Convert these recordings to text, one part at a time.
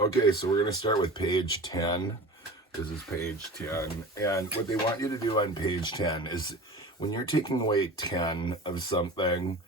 Okay, so we're going to start with page 10. This is page 10. And what they want you to do on page 10 is when you're taking away 10 of something,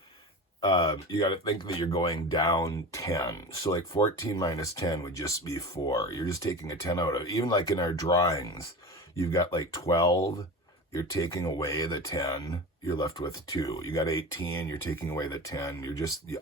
you got to think that you're going down 10. So like 14 minus 10 would just be 4. You're just taking a 10 out of it. Even like in our drawings, you've got like 12. You're taking away the 10. You're left with 2. You got 18. You're taking away the 10.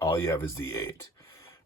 All you have is the 8.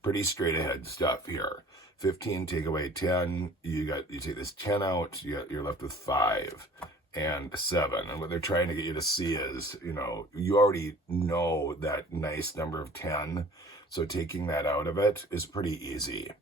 Pretty straight ahead stuff here. 15, take away 10. You take this 10 out. You're left with 5 and 7. And what they're trying to get you to see is, you already know that nice number of 10. So taking that out of it is pretty easy.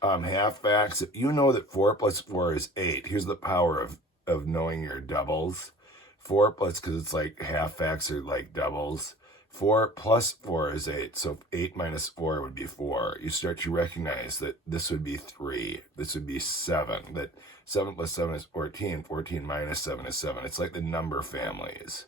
Half facts. If you know that 4 plus 4 is 8, here's the power of knowing your doubles. 4 plus, because it's like half facts are like doubles. 4 plus 4 is 8, so 8 minus 4 would be 4. You start to recognize that this would be 3, this would be 7, that 7 plus 7 is 14, 14 minus 7 is 7. It's like the number families.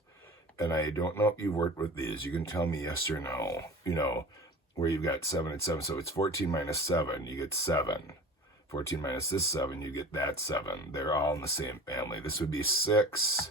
And I don't know if you've worked with these. You can tell me yes or no, where you've got 7 and 7. So it's 14 minus 7, you get 7. 14 minus this 7, you get that 7. They're all in the same family. This would be 6,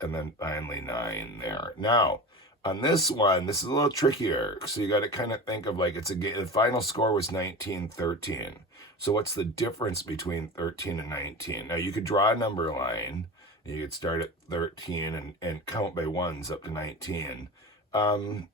and then finally 9 there. Now, on this one, this is a little trickier. So you got to kind of think of like it's a game. The final score was 19-13. So what's the difference between 13 and 19? Now you could draw a number line. You could start at 13 and count by ones up to 19. And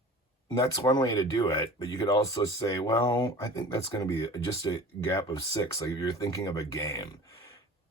that's one way to do it. But you could also say, well, I think that's going to be just a gap of 6. Like if you're thinking of a game.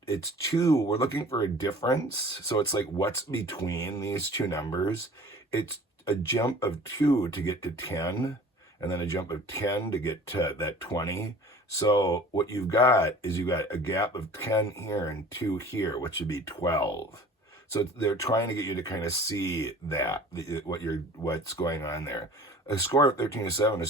It's 2. We're looking for a difference. So it's like what's between these two numbers. It's a jump of 2 to get to 10, and then a jump of 10 to get to that 20. So what you've got is you've got a gap of 10 here and 2 here, which would be 12. So they're trying to get you to kind of see that, what's going on there. A score of 13-7 is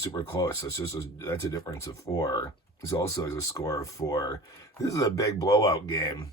super close. That's a difference of 4. This also is a score of 4. This is a big blowout game.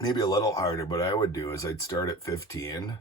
Maybe a little harder, but I would do is I'd start at 15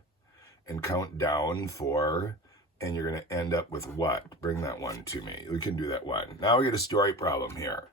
and count down 4, and you're going to end up with what? Bring that one to me. We can do that one. Now we get a story problem here.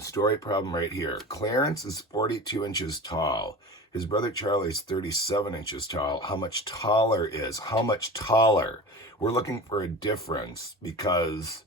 Story problem right here. Clarence is 42 inches tall. His brother Charlie is 37 inches tall. How much taller is? How much taller? We're looking for a difference because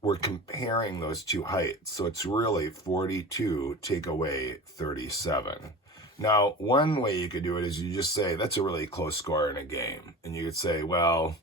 we're comparing those two heights. So it's really 42 take away 37. Now, one way you could do it is you just say, that's a really close score in a game. And you could say, well,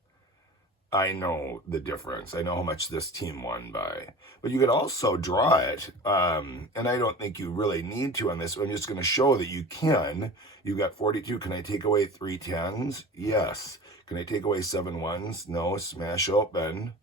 I know the difference. I know how much this team won by. But you could also draw it. And I don't think you really need to on this. I'm just going to show that you can. You've got 42. Can I take away 3 10s? Yes. Can I take away 7 1s? No. Smash open.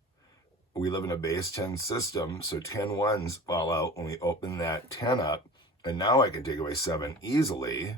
We live in a base 10 system. So 10 1s fall out when we open that 10 up. And now I can take away 7 easily,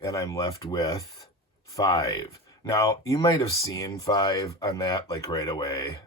and I'm left with 5. Now, you might have seen 5 on that, like right away,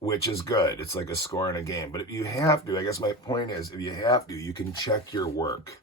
which is good. It's like a score in a game. But if you have to, I guess my point is, if you have to, you can check your work.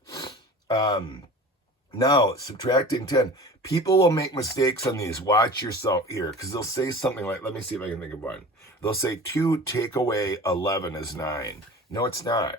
Now, subtracting 10. People will make mistakes on these. Watch yourself here, because they'll say something like, let me see if I can think of one. They'll say 2 take away 11 is 9. No, it's not.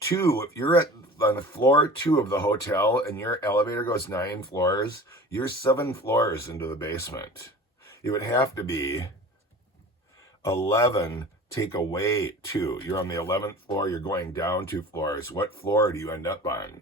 2, if you're on the floor 2 of the hotel and your elevator goes 9 floors, you're 7 floors into the basement. It would have to be 11 take away 2. You're on the 11th floor, you're going down 2 floors. What floor do you end up on?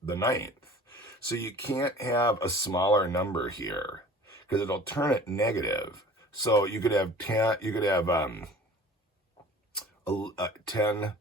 The 9th. So you can't have a smaller number here because it'll turn it negative. So you could have 10, 10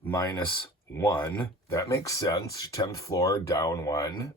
minus 1. That makes sense. 10th floor, down 1.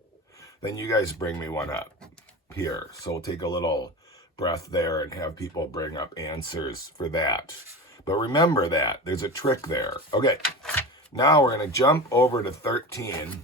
Then you guys bring me one up here. So we'll take a little breath there and have people bring up answers for that. But remember that. There's a trick there. Okay. Now we're going to jump over to 13.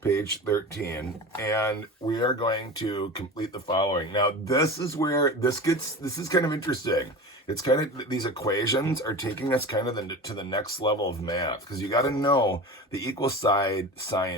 Page 13. And we are going to complete the following. Now, this is where this is kind of interesting. It's kind of, these equations are taking us kind of to the next level of math, because you got to know the equal sign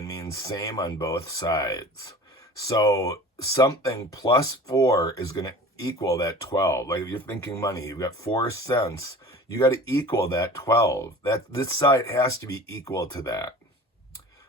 means same on both sides. So something plus 4 is going to equal that 12. Like if you're thinking money, you've got 4 cents. you got to equal that 12. This side has to be equal to that.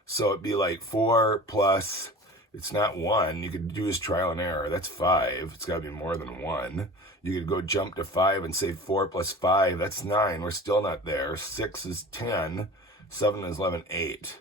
So it'd be like 4 plus, it's not 1. You could do as trial and error. That's 5. It's got to be more than 1. You could go jump to 5 and say 4 plus 5. That's 9. We're still not there. 6 is 10. 7 is 11, 8.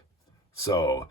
So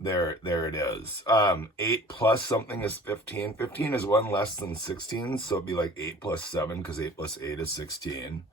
there it is. 8 plus something is 15. 15 is 1 less than 16. So it'd be like 8 plus 7 because 8 plus 8 is 16.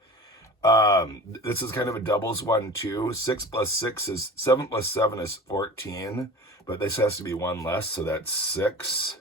This is kind of a doubles one too. 6 plus 6 is 7 plus 7 is 14, but this has to be 1 less, so that's 6.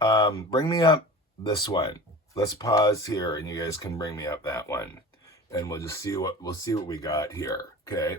Bring me up this one. Let's pause here and you guys can bring me up that one. And we'll just see what we got here. Okay.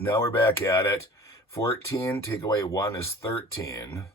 Now we're back at it. 14 take away 1 is 13.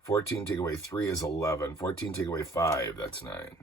14 take away 3 is 11. 14 take away 5, that's 9.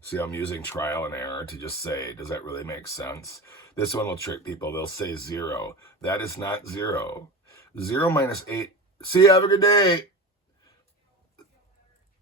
See, I'm using trial and error to just say, does that really make sense? This one will trick people. They'll say 0. That is not 0. 0 minus 8. See you. Have a good day.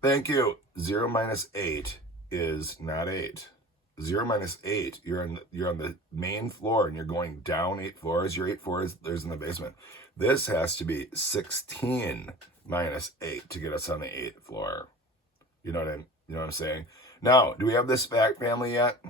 Thank you. 0 minus 8 is not 8. 0 minus 8, you're on the main floor and you're going down 8 floors. Your 8 floors, there's in the basement. This has to be 16 minus 8 to get us on the 8th floor. You know what I'm saying? Now, do we have this fact family yet?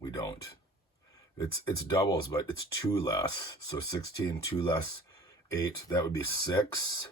We don't. It's doubles, but it's 2 less. So 16, 2 less 8, that would be 6.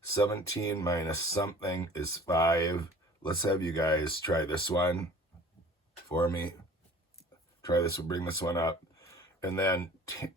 17 minus something is 5. Let's have you guys try this one for me. Try this, we'll bring this one up. And then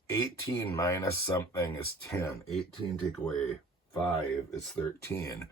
18 minus something is 10. 18 take away 5 is 13.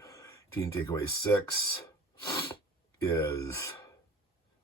18 take away 6 is,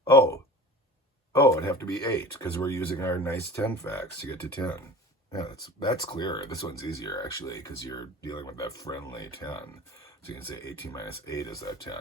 it'd have to be 8 because we're using our nice 10 facts to get to 10. Yeah, that's clearer. This one's easier actually because you're dealing with that friendly 10. So you can say 18 minus 8 is that 10.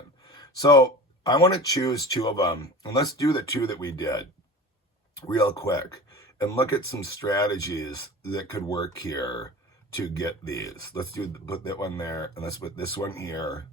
So I want to choose 2 of them, and let's do the 2 that we did real quick and look at some strategies that could work here to get these. Let's put that one there, and let's put this one here.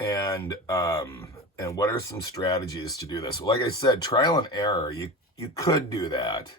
And what are some strategies to do this? Well, like I said, trial and error. You could do that.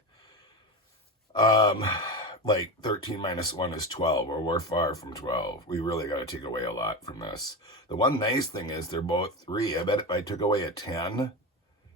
Like 13 minus 1 is 12, or we're far from 12. We really got to take away a lot from this. The one nice thing is they're both 3. I bet if I took away a 10,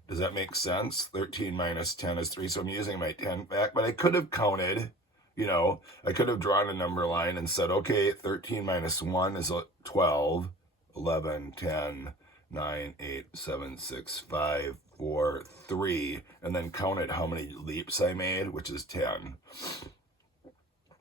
does that make sense? 13 minus 10 is 3, so I'm using my 10 fact, but I could have counted, I could have drawn a number line and said, okay, 13 minus 1 is 12, 11, 10, 9, 8, 7, 6, 5, 4, 3, and then counted how many leaps I made, which is 10.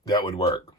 That would work.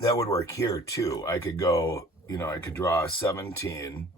That would work here too. I could go, I could draw 17,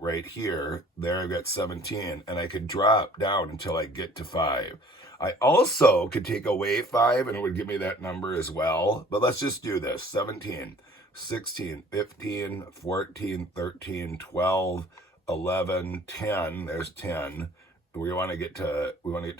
right here. There I've got 17, and I could drop down until I get to 5. I also could take away 5 and it would give me that number as well. But let's just do this. 17, 16, 15, 14, 13, 12, 11, 10. There's 10. We want to get to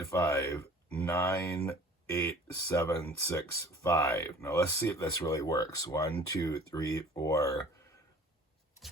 5. 9, 8, 7, 6, 5. Now let's see if this really works. 1, 2, 3, 4.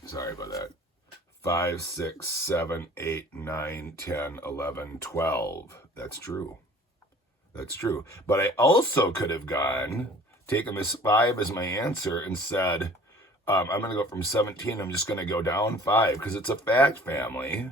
Sorry about that. 5, 6, 7, 8, 9, 10, 11, 12. That's true. That's true. But I also could have taken this 5 as my answer and said, I'm going to go from 17. I'm just going to go down 5 because it's a fact family.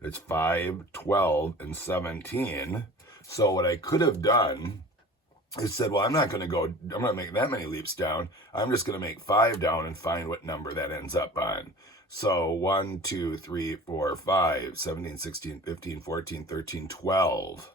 It's 5, 12, and 17. So what I could have done is said, well, I'm not going to make that many leaps down. I'm just going to make 5 down and find what number that ends up on. So 1, 2, 3, 4, 5, 17, 16, 15, 14, 13, 12.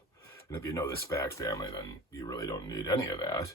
And if you know this fact family, then you really don't need any of that.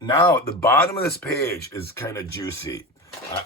Now, the bottom of this page is kind of juicy.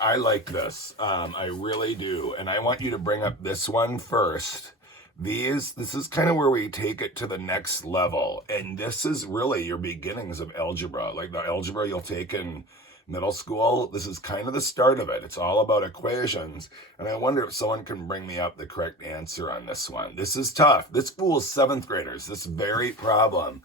I like this. I really do. And I want you to bring up this one first. This is kind of where we take it to the next level. And this is really your beginnings of algebra. Like the algebra you'll take in middle school, this is kind of the start of it. It's all about equations. And I wonder if someone can bring me up the correct answer on this one. This is tough. This fools 7th graders. This very problem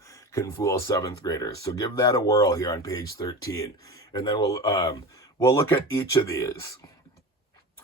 can fool 7th graders. So give that a whirl here on page 13. And then we'll look at each of these.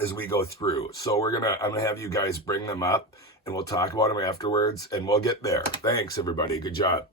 as we go through. So I'm gonna have you guys bring them up and we'll talk about them afterwards and we'll get there. Thanks everybody. Good job.